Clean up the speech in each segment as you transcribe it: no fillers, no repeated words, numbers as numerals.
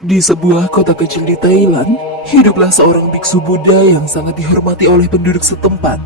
Di sebuah kota kecil di Thailand, hiduplah seorang biksu Buddha yang sangat dihormati oleh penduduk setempat.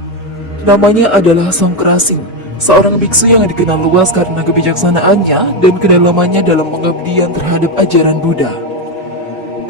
Namanya adalah Songkrasin, seorang biksu yang dikenal luas karena kebijaksanaannya dan kedalamannya dalam pengabdian terhadap ajaran Buddha.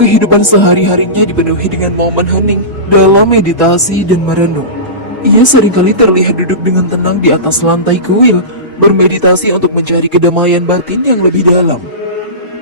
Kehidupan sehari-harinya dipenuhi dengan momen hening dalam meditasi dan merenung. Ia seringkali terlihat duduk dengan tenang di atas lantai kuil, bermeditasi untuk mencari kedamaian batin yang lebih dalam.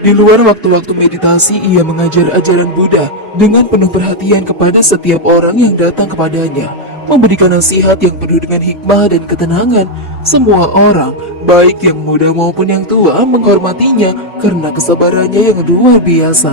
Di luar waktu-waktu meditasi, ia mengajar ajaran Buddha dengan penuh perhatian kepada setiap orang yang datang kepadanya, memberikan nasihat yang penuh dengan hikmah dan ketenangan. Semua orang, baik yang muda maupun yang tua, menghormatinya karena kesabarannya yang luar biasa.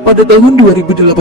Pada tahun 2018,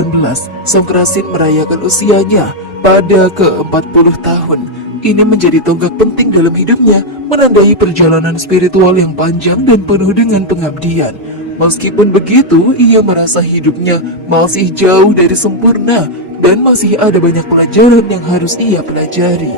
Songkrasin merayakan usianya pada ke-40 tahun. Ini menjadi tonggak penting dalam hidupnya, menandai perjalanan spiritual yang panjang dan penuh dengan pengabdian. Meskipun begitu, ia merasa hidupnya masih jauh dari sempurna dan masih ada banyak pelajaran yang harus ia pelajari.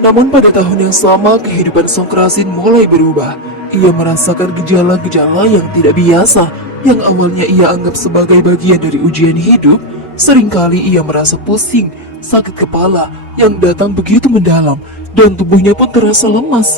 Namun pada tahun yang sama, kehidupan Songkrasin mulai berubah. Ia merasakan gejala-gejala yang tidak biasa, yang awalnya ia anggap sebagai bagian dari ujian hidup. Seringkali ia merasa pusing, sakit kepala yang datang begitu mendalam, dan tubuhnya pun terasa lemas.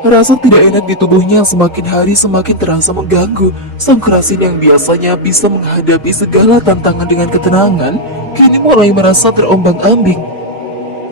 Rasa tidak enak di tubuhnya semakin hari semakin terasa mengganggu. Songkrasin yang biasanya bisa menghadapi segala tantangan dengan ketenangan, kini mulai merasa terombang-ambing.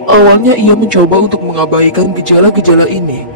Awalnya ia mencoba untuk mengabaikan gejala-gejala ini.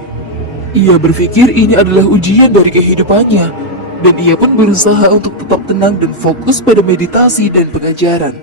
Ia berpikir ini adalah ujian dari kehidupannya, dan ia pun berusaha untuk tetap tenang dan fokus pada meditasi dan pengajaran.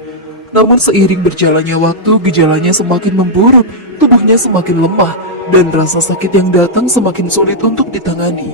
Namun seiring berjalannya waktu, gejalanya semakin memburuk, tubuhnya semakin lemah, dan rasa sakit yang datang semakin sulit untuk ditangani.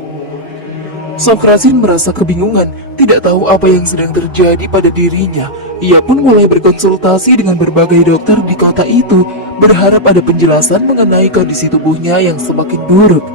Songkrasin merasa kebingungan, tidak tahu apa yang sedang terjadi pada dirinya. Ia pun mulai berkonsultasi dengan berbagai dokter di kota itu, berharap ada penjelasan mengenai kondisi tubuhnya yang semakin buruk.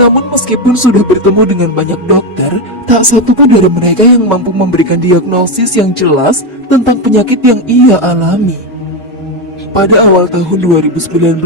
Namun meskipun sudah bertemu dengan banyak dokter, tak satu pun dari mereka yang mampu memberikan diagnosis yang jelas tentang penyakit yang ia alami. Pada awal tahun 2019,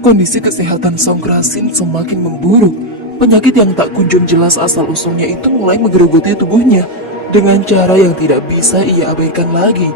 kondisi kesehatan Songkrasin semakin memburuk. Penyakit yang tak kunjung jelas asal-usulnya itu mulai menggerogoti tubuhnya dengan cara yang tidak bisa ia abaikan lagi.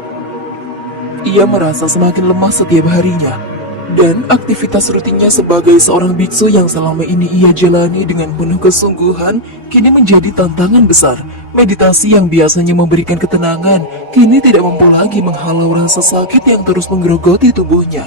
Ia merasa semakin lemah setiap harinya, dan aktivitas rutinnya sebagai seorang biksu yang selama ini ia jalani dengan penuh kesungguhan kini menjadi tantangan besar. Meditasi yang biasanya memberikan ketenangan kini tidak mampu lagi menghalau rasa sakit yang terus menggerogoti tubuhnya.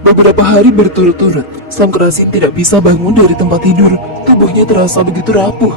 Beberapa hari berturut-turut, Songkrasin tidak bisa bangun dari tempat tidur. Tubuhnya terasa begitu rapuh,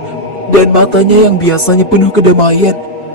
dan matanya yang biasanya penuh kedamaian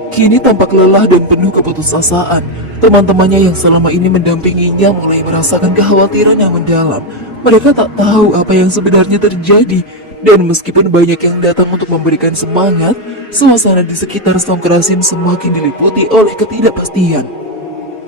kini tampak lelah dan penuh keputusasaan. Teman-temannya yang selama ini mendampinginya mulai merasakan kekhawatiran yang mendalam. Mereka tak tahu apa yang sebenarnya terjadi, dan meskipun banyak yang datang untuk memberikan semangat, suasana di sekitar Songkrasin semakin diliputi oleh ketidakpastian.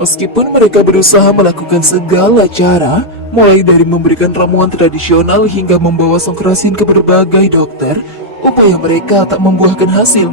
Meskipun mereka berusaha melakukan segala cara, mulai dari memberikan ramuan tradisional hingga membawa Songkrasin ke berbagai dokter, upaya mereka tak membuahkan hasil.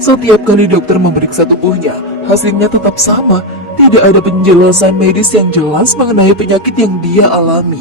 Setiap kali dokter memeriksa tubuhnya, hasilnya tetap sama. Tidak ada penjelasan medis yang jelas mengenai penyakit yang dia alami.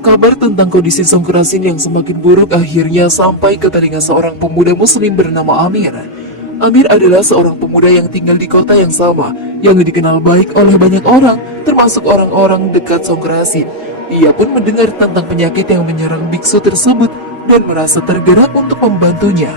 Kabar tentang kondisi Songkrasin yang semakin buruk akhirnya sampai ke telinga seorang pemuda muslim bernama Amir. Amir adalah seorang pemuda yang tinggal di kota yang sama, yang dikenal baik oleh banyak orang, termasuk orang-orang dekat Songkrasin. Ia pun mendengar tentang penyakit yang menyerang biksu tersebut dan merasa tergerak untuk membantunya.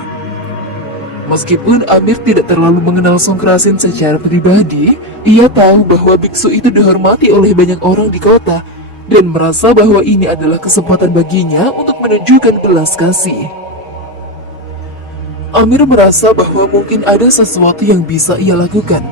Meskipun Amir tidak terlalu mengenal Songkrasin secara pribadi, ia tahu bahwa biksu itu dihormati oleh banyak orang di kota, dan merasa bahwa ini adalah kesempatan baginya untuk menunjukkan belas kasih. Amir merasa bahwa mungkin ada sesuatu yang bisa ia lakukan,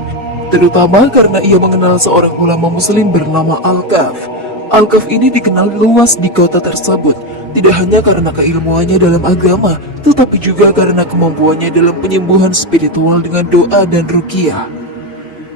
terutama karena ia mengenal seorang ulama muslim bernama Al-Kaf. Al-Kaf ini dikenal luas di kota tersebut, tidak hanya karena keilmuannya dalam agama, tetapi juga karena kemampuannya dalam penyembuhan spiritual dengan doa dan ruqyah.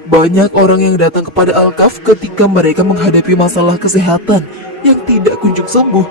Banyak orang yang datang kepada Al-Kaf ketika mereka menghadapi masalah kesehatan yang tidak kunjung sembuh,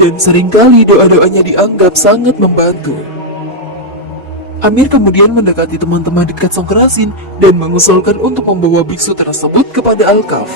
dan seringkali doa-doanya dianggap sangat membantu. Amir kemudian mendekati teman-teman dekat Songkrasin dan mengusulkan untuk membawa biksu tersebut kepada Al-Kaf.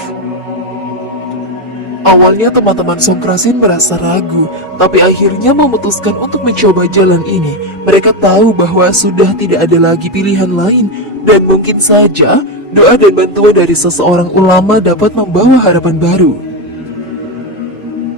Awalnya teman-teman Songkrasin merasa ragu, tapi akhirnya memutuskan untuk mencoba jalan ini. Mereka tahu bahwa sudah tidak ada lagi pilihan lain, dan mungkin saja doa dan bantuan dari seseorang ulama dapat membawa harapan baru.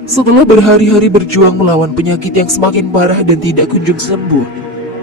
Setelah berhari-hari berjuang melawan penyakit yang semakin parah dan tidak kunjung sembuh,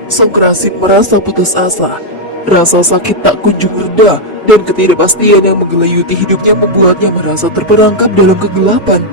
Songkrasin merasa putus asa. Rasa sakit tak kunjung reda, dan ketidakpastian yang menggelayuti hidupnya membuatnya merasa terperangkap dalam kegelapan.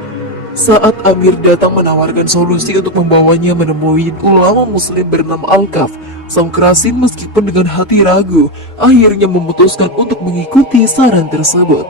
Saat Amir datang menawarkan solusi untuk membawanya menemui ulama muslim bernama Al-Kaf, Songkrasin meskipun dengan hati ragu, akhirnya memutuskan untuk mengikuti saran tersebut.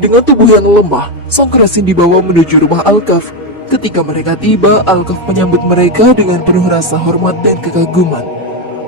Dengan tubuh yang lemah, Songkrasin dibawa menuju rumah Al-Kaf. Ketika mereka tiba, Al-Kaf menyambut mereka dengan penuh rasa hormat dan kekaguman.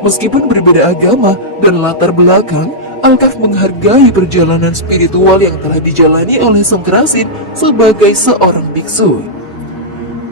Meskipun berbeda agama dan latar belakang, Al-Kaf menghargai perjalanan spiritual yang telah dijalani oleh Songkrasin sebagai seorang biksu.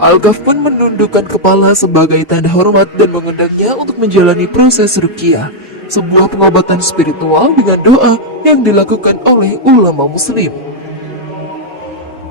Al-Kaf pun menundukkan kepala sebagai tanda hormat dan mengundangnya untuk menjalani proses ruqyah, sebuah pengobatan spiritual dengan doa yang dilakukan oleh ulama muslim.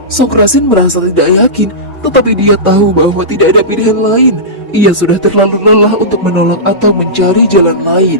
Songkrasin merasa tidak yakin, tetapi dia tahu bahwa tidak ada pilihan lain. Ia sudah terlalu lelah untuk menolak atau mencari jalan lain.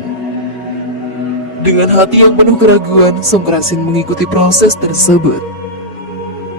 Dengan hati yang penuh keraguan, Songkrasin mengikuti proses tersebut.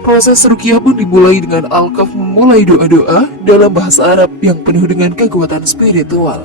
Proses ruqyah pun dimulai dengan Al-Kaf memulai doa-doa dalam bahasa Arab yang penuh dengan kekuatan spiritual.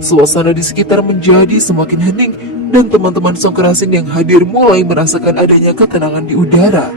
Suasana di sekitar menjadi semakin hening, dan teman-teman Songkrasin yang hadir mulai merasakan adanya ketenangan di udara.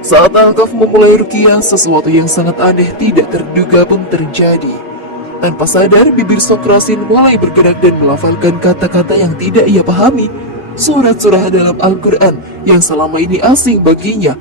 Saat Al-Kaf memulai ruqyah, sesuatu yang sangat aneh tidak terduga pun terjadi. Tanpa sadar, bibir Songkrasin mulai bergerak dan melafalkan kata-kata yang tidak ia pahami. Surat-surah dalam Al-Quran yang selama ini asing baginya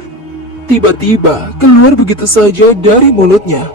tiba-tiba keluar begitu saja dari mulutnya.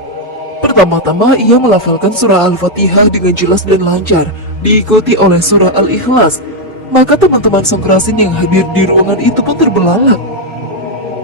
Pertama-tama ia melafalkan surah Al-Fatihah dengan jelas dan lancar, diikuti oleh surah Al-Ikhlas. Maka teman-teman Songkrasin yang hadir di ruangan itu pun terbelalak.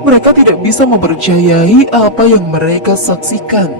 Mereka tidak bisa mempercayai apa yang mereka saksikan.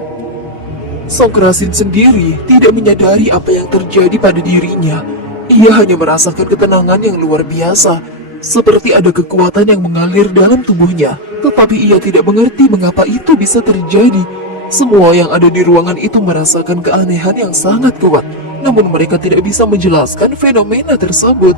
Songkrasin sendiri tidak menyadari apa yang terjadi pada dirinya. Ia hanya merasakan ketenangan yang luar biasa, seperti ada kekuatan yang mengalir dalam tubuhnya. Tetapi ia tidak mengerti mengapa itu bisa terjadi. Semua yang ada di ruangan itu merasakan keanehan yang sangat kuat, namun mereka tidak bisa menjelaskan fenomena tersebut.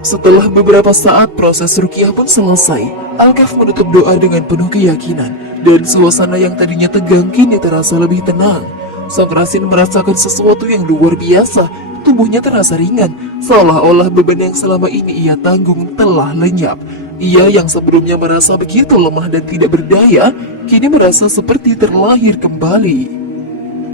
Setelah beberapa saat proses ruqyah pun selesai, Al-Kaf menutup doa dengan penuh keyakinan, dan suasana yang tadinya tegang kini terasa lebih tenang. Songkrasin merasakan sesuatu yang luar biasa. Tubuhnya terasa ringan, seolah-olah beban yang selama ini ia tanggung telah lenyap. Ia yang sebelumnya merasa begitu lemah dan tidak berdaya, kini merasa seperti terlahir kembali.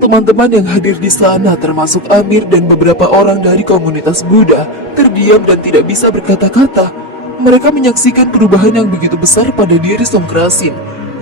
Teman-teman yang hadir di sana termasuk Amir dan beberapa orang dari komunitas Buddha terdiam dan tidak bisa berkata-kata. Mereka menyaksikan perubahan yang begitu besar pada diri Songkrasin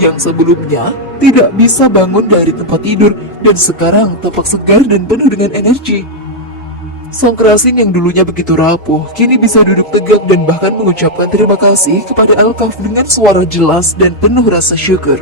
yang sebelumnya tidak bisa bangun dari tempat tidur dan sekarang tampak segar dan penuh dengan energi. Songkrasin yang dulunya begitu rapuh kini bisa duduk tegak dan bahkan mengucapkan terima kasih kepada Al-Kaf dengan suara jelas dan penuh rasa syukur.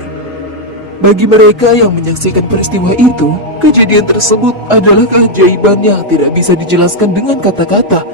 Bagi mereka yang menyaksikan peristiwa itu, kejadian tersebut adalah keajaiban yang tidak bisa dijelaskan dengan kata-kata.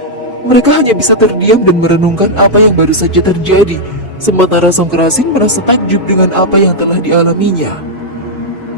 Mereka hanya bisa terdiam dan merenungkan apa yang baru saja terjadi, sementara Songkrasin merasa takjub dengan apa yang telah dialaminya.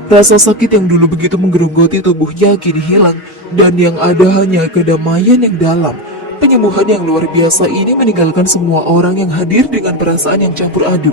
Rasa sakit yang dulu begitu menggerogoti tubuhnya kini hilang, dan yang ada hanya kedamaian yang dalam. Penyembuhan yang luar biasa ini meninggalkan semua orang yang hadir dengan perasaan yang campur aduk,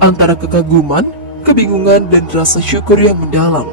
antara kekaguman, kebingungan, dan rasa syukur yang mendalam.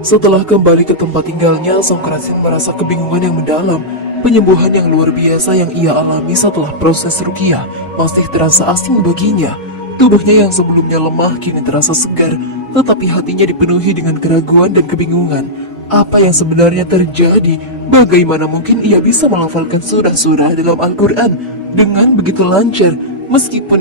Setelah kembali ke tempat tinggalnya, Songkrasin merasa kebingungan yang mendalam. Penyembuhan yang luar biasa yang ia alami setelah proses ruqyah masih terasa asing baginya. Tubuhnya yang sebelumnya lemah kini terasa segar, tetapi hatinya dipenuhi dengan keraguan dan kebingungan. Apa yang sebenarnya terjadi? Bagaimana mungkin ia bisa melafalkan surah-surah dalam Al-Quran dengan begitu lancar, meskipun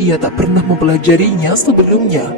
ia tak pernah mempelajarinya sebelumnya?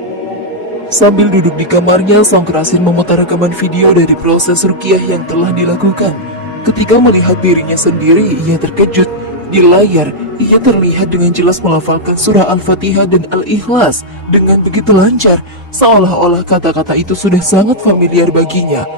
Sambil duduk di kamarnya, Songkrasin memutar rekaman video dari proses ruqyah yang telah dilakukan. Ketika melihat dirinya sendiri, ia terkejut. Di layar, ia terlihat dengan jelas melafalkan surah Al-Fatihah dan Al-Ikhlas dengan begitu lancar, seolah-olah kata-kata itu sudah sangat familiar baginya.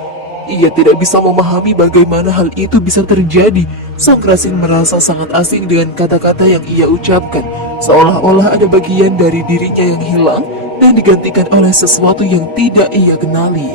Ia tidak bisa memahami bagaimana hal itu bisa terjadi. Songkrasin merasa sangat asing dengan kata-kata yang ia ucapkan, seolah-olah ada bagian dari dirinya yang hilang dan digantikan oleh sesuatu yang tidak ia kenali.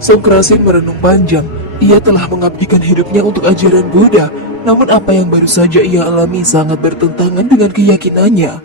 Songkrasin merenung panjang. Ia telah mengabdikan hidupnya untuk ajaran Buddha, namun apa yang baru saja ia alami sangat bertentangan dengan keyakinannya.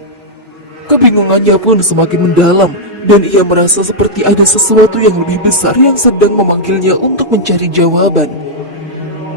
Kebingungannya pun semakin mendalam, dan ia merasa seperti ada sesuatu yang lebih besar yang sedang memanggilnya untuk mencari jawaban.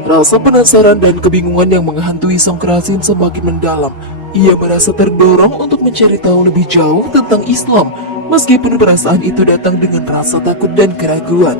Rasa penasaran dan kebingungan yang menghantui Songkrasin semakin mendalam. Ia merasa terdorong untuk mencari tahu lebih jauh tentang Islam, meskipun perasaan itu datang dengan rasa takut dan keraguan.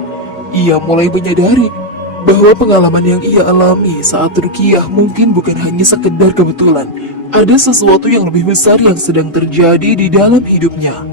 Ia mulai menyadari bahwa pengalaman yang ia alami saat ruqyah mungkin bukan hanya sekedar kebetulan. Ada sesuatu yang lebih besar yang sedang terjadi di dalam hidupnya.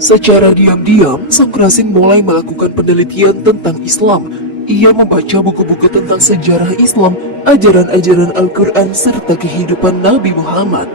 Secara diam-diam, Songkrasin mulai melakukan penelitian tentang Islam. Ia membaca buku-buku tentang sejarah Islam, ajaran-ajaran Al-Quran, serta kehidupan Nabi Muhammad.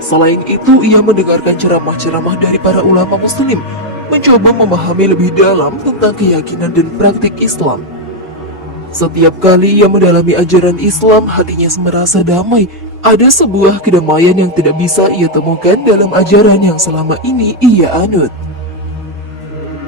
Selain itu, ia mendengarkan ceramah-ceramah dari para ulama muslim, mencoba memahami lebih dalam tentang keyakinan dan praktik Islam. Setiap kali ia mendalami ajaran Islam, hatinya merasa damai. Ada sebuah kedamaian yang tidak bisa ia temukan dalam ajaran yang selama ini ia anut.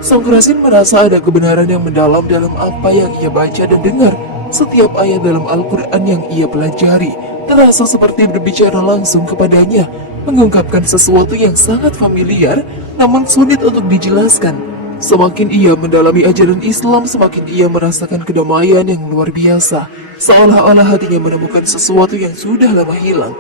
Songkrasin merasa ada kebenaran yang mendalam dalam apa yang ia baca dan dengar. Setiap ayat dalam Al-Quran yang ia pelajari terasa seperti berbicara langsung kepadanya, mengungkapkan sesuatu yang sangat familiar namun sulit untuk dijelaskan. Semakin ia mendalami ajaran Islam, semakin ia merasakan kedamaian yang luar biasa, seolah-olah hatinya menemukan sesuatu yang sudah lama hilang.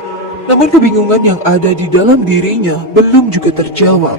Namun kebingungan yang ada di dalam dirinya belum juga terjawab.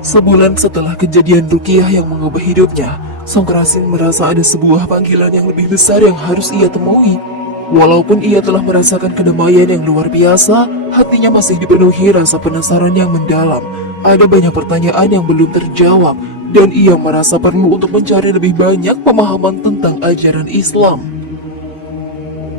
Sebulan setelah kejadian ruqyah yang mengubah hidupnya, Songkrasin merasa ada sebuah panggilan yang lebih besar yang harus ia temui. Walaupun ia telah merasakan kedamaian yang luar biasa, hatinya masih dipenuhi rasa penasaran yang mendalam. Ada banyak pertanyaan yang belum terjawab, dan ia merasa perlu untuk mencari lebih banyak pemahaman tentang ajaran Islam.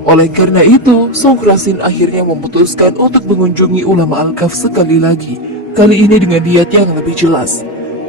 Oleh karena itu, Songkrasin akhirnya memutuskan untuk mengunjungi ulama Al-Kahf sekali lagi, kali ini dengan niat yang lebih jelas.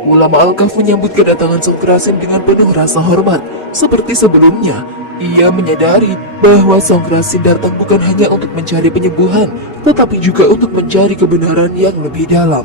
Ulama Al-Kahf menyambut kedatangan Songkrasin dengan penuh rasa hormat. Seperti sebelumnya, ia menyadari bahwa Songkrasin datang bukan hanya untuk mencari penyembuhan, tetapi juga untuk mencari kebenaran yang lebih dalam.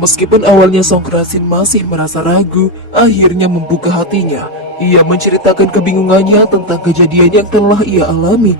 Meskipun awalnya Songkrasin masih merasa ragu, akhirnya membuka hatinya. Ia menceritakan kebingungannya tentang kejadian yang telah ia alami,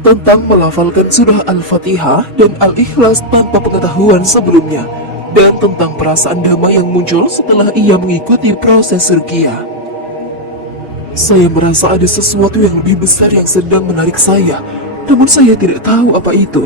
tentang melafalkan surah Al-Fatihah dan Al-Ikhlas tanpa pengetahuan sebelumnya, dan tentang perasaan damai yang muncul setelah ia mengikuti proses ruqyah. Saya merasa ada sesuatu yang lebih besar yang sedang menarik saya, namun saya tidak tahu apa itu.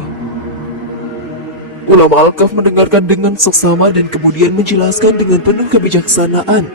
Ulama Al-Kahf mendengarkan dengan seksama dan kemudian menjelaskan dengan penuh kebijaksanaan.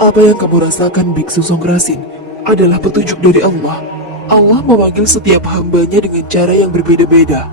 Apa yang kamu rasakan, Biksu Songkrasin, adalah petunjuk dari Allah. Allah memanggil setiap hambanya dengan cara yang berbeda-beda.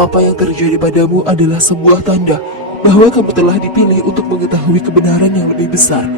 Apa yang terjadi padamu adalah sebuah tanda bahwa kamu telah dipilih untuk mengetahui kebenaran yang lebih besar.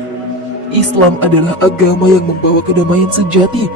Islam adalah agama yang membawa kedamaian sejati,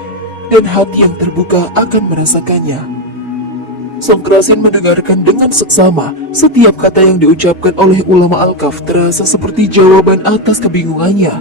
dan hati yang terbuka akan merasakannya. Songkrasin mendengarkan dengan seksama. Setiap kata yang diucapkan oleh ulama Al-Kahf terasa seperti jawaban atas kebingungannya.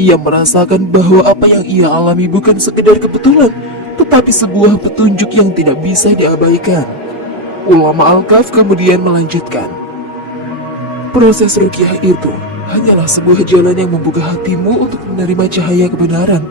Ia merasakan bahwa apa yang ia alami bukan sekedar kebetulan, tetapi sebuah petunjuk yang tidak bisa diabaikan. Ulama Al-Kahf kemudian melanjutkan, proses ruqyah itu hanyalah sebuah jalan yang membuka hatimu untuk menerima cahaya kebenaran.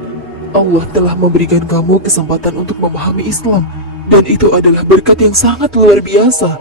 Allah telah memberikan kamu kesempatan untuk memahami Islam, dan itu adalah berkat yang sangat luar biasa.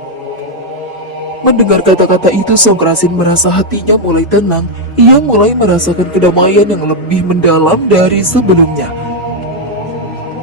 Mendengar kata-kata itu, Songkrasin merasa hatinya mulai tenang. Ia mulai merasakan kedamaian yang lebih mendalam dari sebelumnya.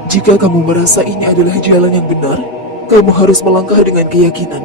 Jika kamu merasa ini adalah jalan yang benar, kamu harus melangkah dengan keyakinan.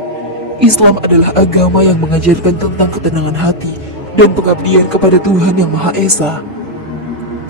Islam adalah agama yang mengajarkan tentang ketenangan hati dan pengabdian kepada Tuhan Yang Maha Esa.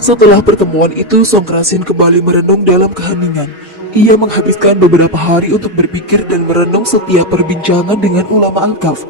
Setelah pertemuan itu, Songkrasin kembali merenung dalam keheningan. Ia menghabiskan beberapa hari untuk berpikir dan merenung setiap perbincangan dengan ulama Al-Kahf.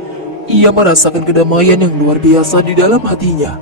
Ia merasakan kedamaian yang luar biasa di dalam hatinya.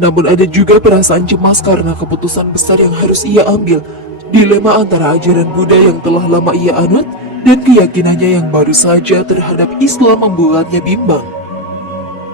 Namun ada juga perasaan cemas karena keputusan besar yang harus ia ambil. Dilema antara ajaran Buddha yang telah lama ia anut dan keyakinannya yang baru saja terhadap Islam membuatnya bimbang.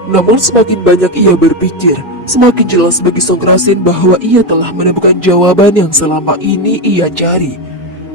Namun semakin banyak ia berpikir, Semakin jelas bagi Songkrasin bahwa ia telah menemukan jawaban yang selama ini ia cari.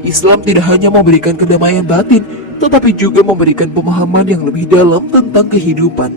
Islam tidak hanya memberikan kedamaian batin, tetapi juga memberikan pemahaman yang lebih dalam tentang kehidupan,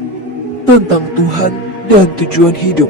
tentang Tuhan dan tujuan hidup.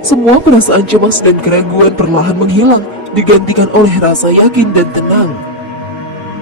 Semua perasaan cemas dan keraguan perlahan menghilang, digantikan oleh rasa yakin dan tenang.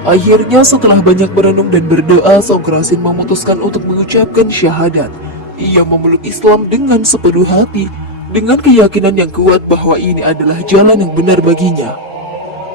Akhirnya setelah banyak merenung dan berdoa, Songkrasin memutuskan untuk mengucapkan syahadat. Ia memeluk Islam dengan sepenuh hati, dengan keyakinan yang kuat bahwa ini adalah jalan yang benar baginya.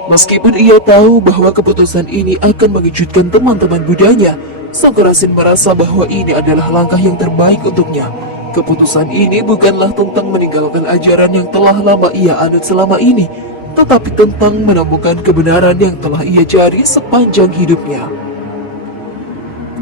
Meskipun ia tahu bahwa keputusan ini akan mengejutkan teman-teman Budanya, Songkrasin merasa bahwa ini adalah langkah yang terbaik untuknya. Keputusan ini bukanlah tentang meninggalkan ajaran yang telah lama ia anut selama ini, tetapi tentang menemukan kebenaran yang telah ia cari sepanjang hidupnya.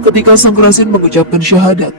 Ketika Songkrasin mengucapkan syahadat,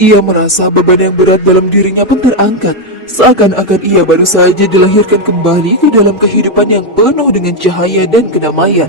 ia merasa beban yang berat dalam dirinya pun terangkat, seakan-akan ia baru saja dilahirkan kembali ke dalam kehidupan yang penuh dengan cahaya dan kedamaian.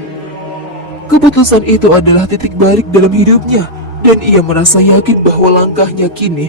Keputusan itu adalah titik balik dalam hidupnya, dan ia merasa yakin bahwa langkahnya kini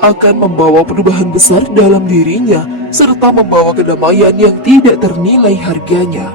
akan membawa perubahan besar dalam dirinya, serta membawa kedamaian yang tidak ternilai harganya.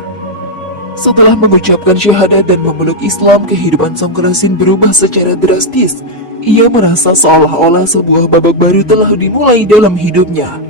Setelah mengucapkan syahadat dan memeluk Islam, kehidupan Songkrasin berubah secara drastis. Ia merasa seolah-olah sebuah babak baru telah dimulai dalam hidupnya.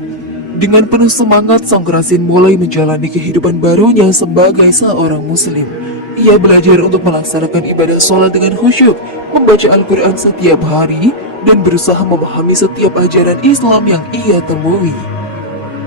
Dengan penuh semangat, Songkrasin mulai menjalani kehidupan barunya sebagai seorang muslim. Ia belajar untuk melaksanakan ibadah sholat dengan khusyuk, membaca Al-Quran setiap hari, dan berusaha memahami setiap ajaran Islam yang ia temui.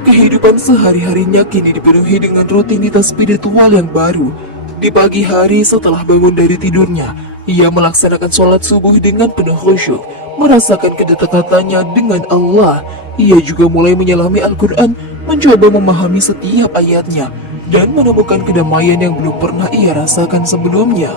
Kehidupan sehari-harinya kini dipenuhi dengan rutinitas spiritual yang baru. Di pagi hari setelah bangun dari tidurnya, ia melaksanakan sholat subuh dengan penuh khusyuk, merasakan kedekatannya dengan Allah. Ia juga mulai menyelami Al-Quran, mencoba memahami setiap ayatnya, dan menemukan kedamaian yang belum pernah ia rasakan sebelumnya.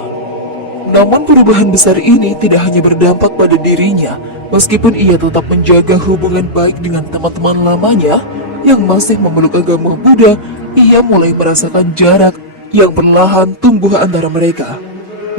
Namun perubahan besar ini tidak hanya berdampak pada dirinya. Meskipun ia tetap menjaga hubungan baik dengan teman-teman lamanya yang masih memeluk agama Buddha, ia mulai merasakan jarak yang perlahan tumbuh antara mereka.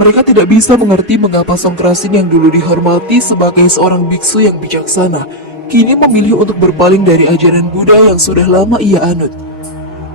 Mereka tidak bisa mengerti mengapa Songkrasin yang dulu dihormati sebagai seorang biksu yang bijaksana, kini memilih untuk berpaling dari ajaran Buddha yang sudah lama ia anut.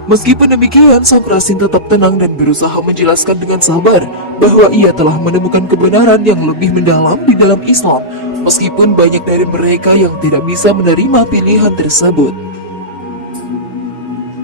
Meskipun demikian, Songkrasin tetap tenang dan berusaha menjelaskan dengan sabar bahwa ia telah menemukan kebenaran yang lebih mendalam di dalam Islam, meskipun banyak dari mereka yang tidak bisa menerima pilihan tersebut.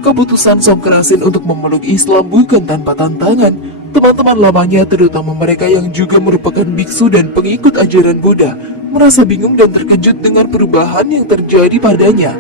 Keputusan Songkrasin untuk memeluk Islam bukan tanpa tantangan. Teman-teman lamanya, terutama mereka yang juga merupakan biksu dan pengikut ajaran Buddha, merasa bingung dan terkejut dengan perubahan yang terjadi padanya.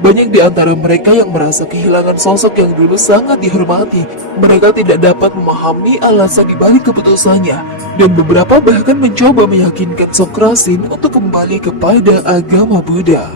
Banyak di antara mereka yang merasa kehilangan sosok yang dulu sangat dihormati. Mereka tidak dapat memahami alasan dibalik keputusannya, dan beberapa bahkan mencoba meyakinkan Songkrasin untuk kembali kepada agama Buddha.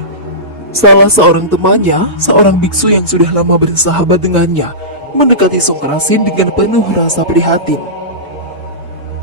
Salah seorang temannya, seorang biksu yang sudah lama bersahabat dengannya, mendekati Songkrasin dengan penuh rasa prihatin.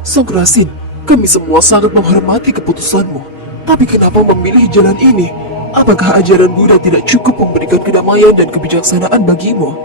"Songkrasin, kami semua sangat menghormati keputusanmu, tapi kenapa memilih jalan ini? Apakah ajaran Buddha tidak cukup memberikan kedamaian dan kebijaksanaan bagimu?"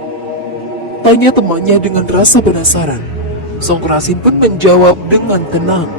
Tanya temannya dengan rasa penasaran. Songkrasin pun menjawab dengan tenang.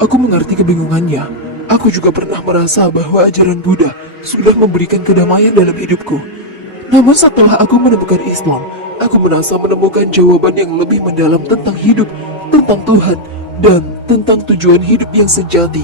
"Aku mengerti kebingungannya. Aku juga pernah merasa bahwa ajaran Buddha sudah memberikan kedamaian dalam hidupku. Namun setelah aku menemukan Islam, aku merasa menemukan jawaban yang lebih mendalam tentang hidup, tentang Tuhan, dan tentang tujuan hidup yang sejati.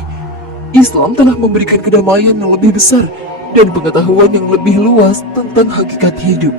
Islam telah memberikan kedamaian yang lebih besar dan pengetahuan yang lebih luas tentang hakikat hidup."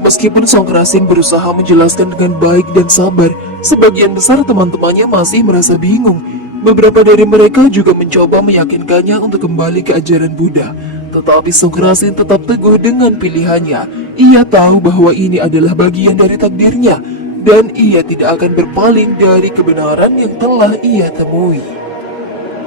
Meskipun Songkrasin berusaha menjelaskan dengan baik dan sabar, sebagian besar teman-temannya masih merasa bingung. Beberapa dari mereka juga mencoba meyakinkannya untuk kembali ke ajaran Buddha. Tetapi Songkrasin tetap teguh dengan pilihannya. Ia tahu bahwa ini adalah bagian dari takdirnya, dan ia tidak akan berpaling dari kebenaran yang telah ia temui.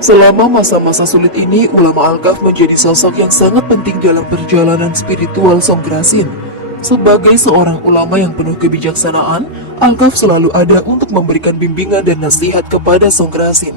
Selama masa-masa sulit ini, ulama Al-Kahf menjadi sosok yang sangat penting dalam perjalanan spiritual Songkrasin. Sebagai seorang ulama yang penuh kebijaksanaan, Al-Kahf selalu ada untuk memberikan bimbingan dan nasihat kepada Songkrasin.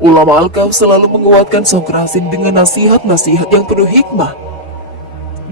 Ulama Al-Kahf selalu menguatkan Songkrasin dengan nasihat-nasihat yang penuh hikmah.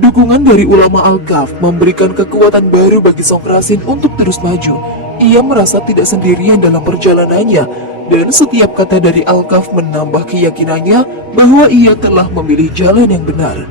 Dukungan dari ulama Al-Kahf memberikan kekuatan baru bagi Songkrasin untuk terus maju. Ia merasa tidak sendirian dalam perjalanannya, dan setiap kata dari Al-Kahf menambah keyakinannya bahwa ia telah memilih jalan yang benar.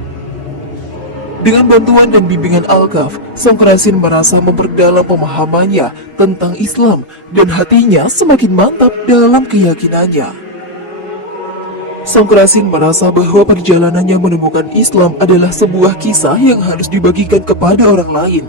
Dengan bantuan dan bimbingan Al-Kahf, Songkrasin merasa memperdalam pemahamannya tentang Islam dan hatinya semakin mantap dalam keyakinannya. Songkrasin merasa bahwa perjalanannya menemukan Islam adalah sebuah kisah yang harus dibagikan kepada orang lain.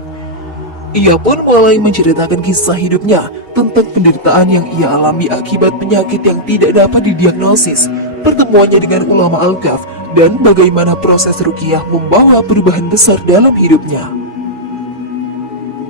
Ia pun mulai menceritakan kisah hidupnya tentang penderitaan yang ia alami akibat penyakit yang tidak dapat didiagnosis, pertemuannya dengan ulama Al-Kahf, dan bagaimana proses ruqyah membawa perubahan besar dalam hidupnya.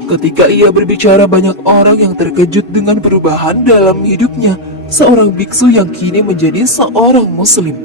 Ketika ia berbicara, banyak orang yang terkejut dengan perubahan dalam hidupnya, seorang biksu yang kini menjadi seorang muslim.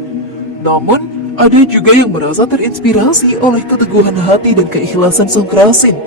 Namun, ada juga yang merasa terinspirasi oleh keteguhan hati dan keikhlasan Songkrasin.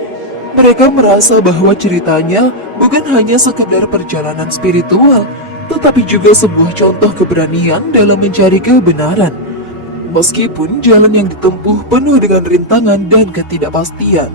Mereka merasa bahwa ceritanya bukan hanya sekedar perjalanan spiritual, tetapi juga sebuah contoh keberanian dalam mencari kebenaran. Meskipun jalan yang ditempuh penuh dengan rintangan dan ketidakpastian.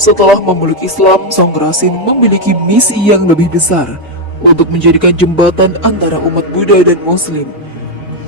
Setelah memeluk Islam, Songkrasin memiliki misi yang lebih besar untuk menjadikan jembatan antara umat Buddha dan Muslim.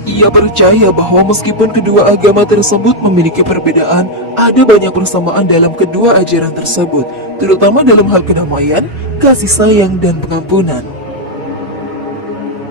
Ia percaya bahwa meskipun kedua agama tersebut memiliki perbedaan, ada banyak persamaan dalam kedua ajaran tersebut, terutama dalam hal kedamaian, kasih sayang, dan pengampunan.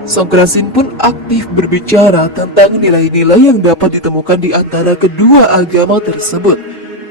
Songkrasin pun aktif berbicara tentang nilai-nilai yang dapat ditemukan di antara kedua agama tersebut.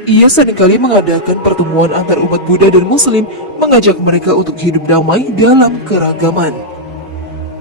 Ia seringkali mengadakan pertemuan antar umat Buddha dan Muslim, mengajak mereka untuk hidup damai dalam keragaman.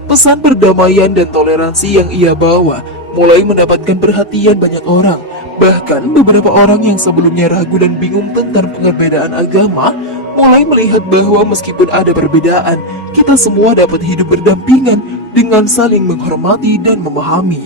Pesan perdamaian dan toleransi yang ia bawa mulai mendapatkan perhatian banyak orang. Bahkan beberapa orang yang sebelumnya ragu dan bingung tentang perbedaan agama mulai melihat bahwa meskipun ada perbedaan, kita semua dapat hidup berdampingan dengan saling menghormati dan memahami.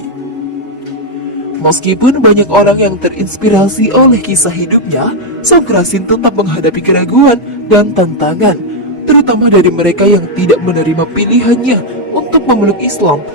Meskipun banyak orang yang terinspirasi oleh kisah hidupnya, Songkrasin tetap menghadapi keraguan dan tantangan, terutama dari mereka yang tidak menerima pilihannya untuk memeluk Islam.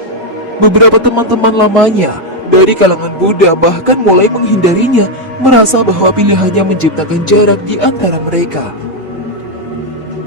Beberapa teman-teman lamanya dari kalangan Buddha bahkan mulai menghindarinya, merasa bahwa pilihannya menciptakan jarak di antara mereka.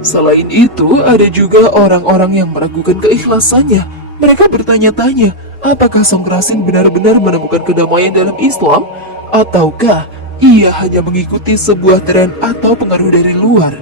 Selain itu, ada juga orang-orang yang meragukan keikhlasannya. Mereka bertanya-tanya, apakah Songkrasin benar-benar menemukan kedamaian dalam Islam, ataukah ia hanya mengikuti sebuah tren atau pengaruh dari luar?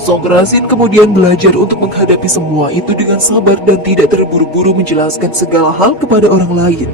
Songkrasin kemudian belajar untuk menghadapi semua itu dengan sabar dan tidak terburu-buru menjelaskan segala hal kepada orang lain.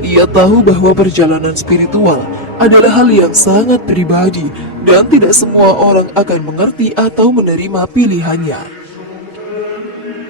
Ia tahu bahwa perjalanan spiritual adalah hal yang sangat pribadi dan tidak semua orang akan mengerti atau menerima pilihannya.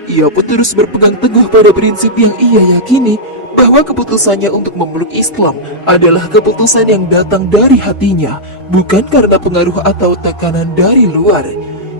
Ia pun terus berpegang teguh pada prinsip yang ia yakini, bahwa keputusannya untuk memeluk Islam adalah keputusan yang datang dari hatinya, bukan karena pengaruh atau tekanan dari luar.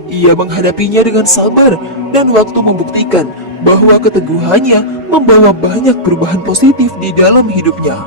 Ia menghadapinya dengan sabar, dan waktu membuktikan bahwa keteguhannya membawa banyak perubahan positif di dalam hidupnya.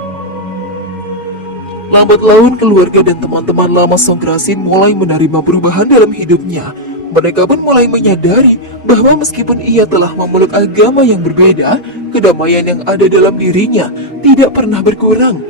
Lambat laun keluarga dan teman-teman lama Songkrasin mulai menerima perubahan dalam hidupnya. Mereka pun mulai menyadari bahwa meskipun ia telah memeluk agama yang berbeda, kedamaian yang ada dalam dirinya tidak pernah berkurang.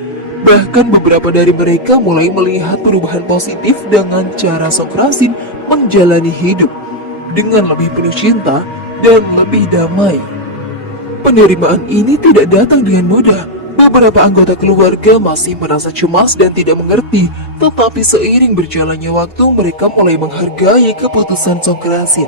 Bahkan beberapa dari mereka mulai melihat perubahan positif dengan cara Songkrasin menjalani hidup dengan lebih penuh cinta dan lebih damai. Penerimaan ini tidak datang dengan mudah. Beberapa anggota keluarga masih merasa cemas dan tidak mengerti, tetapi seiring berjalannya waktu mereka mulai menghargai keputusan Songkrasin.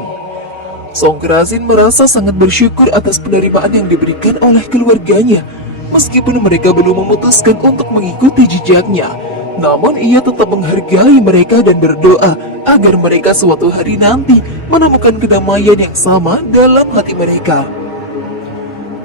Songkrasin merasa sangat bersyukur atas penerimaan yang diberikan oleh keluarganya. Meskipun mereka belum memutuskan untuk mengikuti jejaknya, namun ia tetap menghargai mereka dan berdoa agar mereka suatu hari nanti menemukan kedamaian yang sama dalam hati mereka.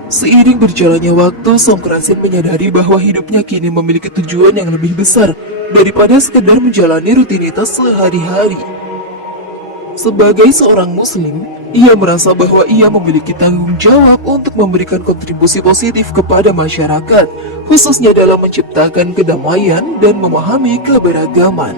Seiring berjalannya waktu, Songkrasin menyadari bahwa hidupnya kini memiliki tujuan yang lebih besar daripada sekedar menjalani rutinitas sehari-hari. Sebagai seorang muslim, ia merasa bahwa ia memiliki tanggung jawab untuk memberikan kontribusi positif kepada masyarakat, khususnya dalam menciptakan kedamaian dan memahami keberagaman.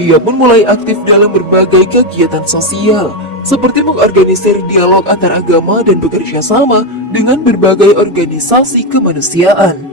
Ia pun mulai aktif dalam berbagai kegiatan sosial, seperti mengorganisir dialog antar agama dan bekerja sama dengan berbagai organisasi kemanusiaan.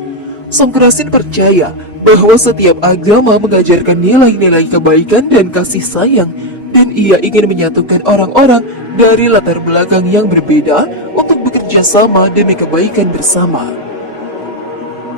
Songkrasin percaya bahwa setiap agama mengajarkan nilai-nilai kebaikan dan kasih sayang, dan ia ingin menyatukan orang-orang dari latar belakang yang berbeda untuk bekerja sama demi kebaikan bersama.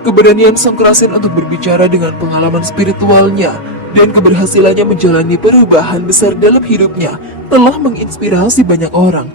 Keberanian Songkrasin untuk berbicara dengan pengalaman spiritualnya dan keberhasilannya menjalani perubahan besar dalam hidupnya telah menginspirasi banyak orang.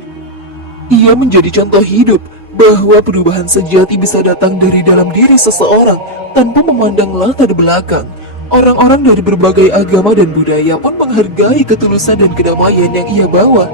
Ia menjadi contoh hidup bahwa perubahan sejati bisa datang dari dalam diri seseorang tanpa memandang latar belakang. Orang-orang dari berbagai agama dan budaya pun menghargai ketulusan dan kedamaian yang ia bawa.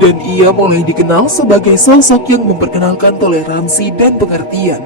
Dan ia mulai dikenal sebagai sosok yang memperkenalkan toleransi dan pengertian.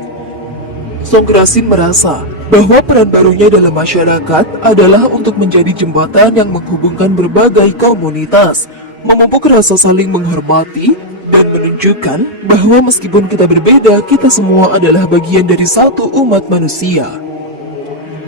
Songkrasin merasa bahwa peran barunya dalam masyarakat adalah untuk menjadi jembatan yang menghubungkan berbagai komunitas, memupuk rasa saling menghormati, dan menunjukkan bahwa meskipun kita berbeda, kita semua adalah bagian dari satu umat manusia.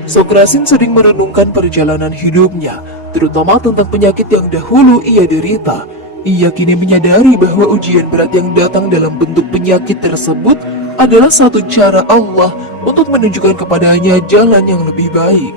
Songkrasin sering merenungkan perjalanan hidupnya, terutama tentang penyakit yang dahulu ia derita. Ia kini menyadari bahwa ujian berat yang datang dalam bentuk penyakit tersebut adalah satu cara Allah untuk menunjukkan kepadanya jalan yang lebih baik.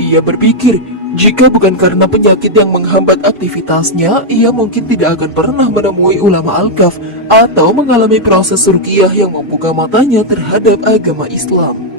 Ia berpikir, jika bukan karena penyakit yang menghambat aktivitasnya, ia mungkin tidak akan pernah menemui ulama Al-Kahf atau mengalami proses ruqyah yang membuka matanya terhadap agama Islam.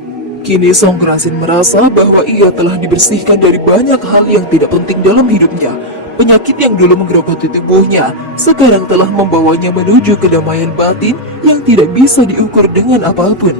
Kini Songkrasin merasa bahwa ia telah dibersihkan dari banyak hal yang tidak penting dalam hidupnya. Penyakit yang dulu menggerogoti tubuhnya sekarang telah membawanya menuju kedamaian batin yang tidak bisa diukur dengan apapun.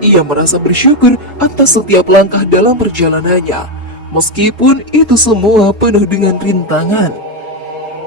Ia merasa bersyukur atas setiap langkah dalam perjalanannya, meskipun itu semua penuh dengan rintangan.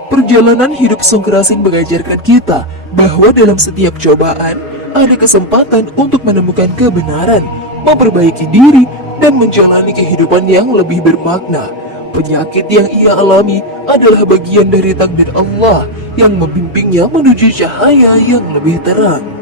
Perjalanan hidup Songkrasin mengajarkan kita bahwa dalam setiap cobaan ada kesempatan untuk menemukan kebenaran, memperbaiki diri, dan menjalani kehidupan yang lebih bermakna. Penyakit yang ia alami adalah bagian dari takdir Allah yang membimbingnya menuju cahaya yang lebih terang.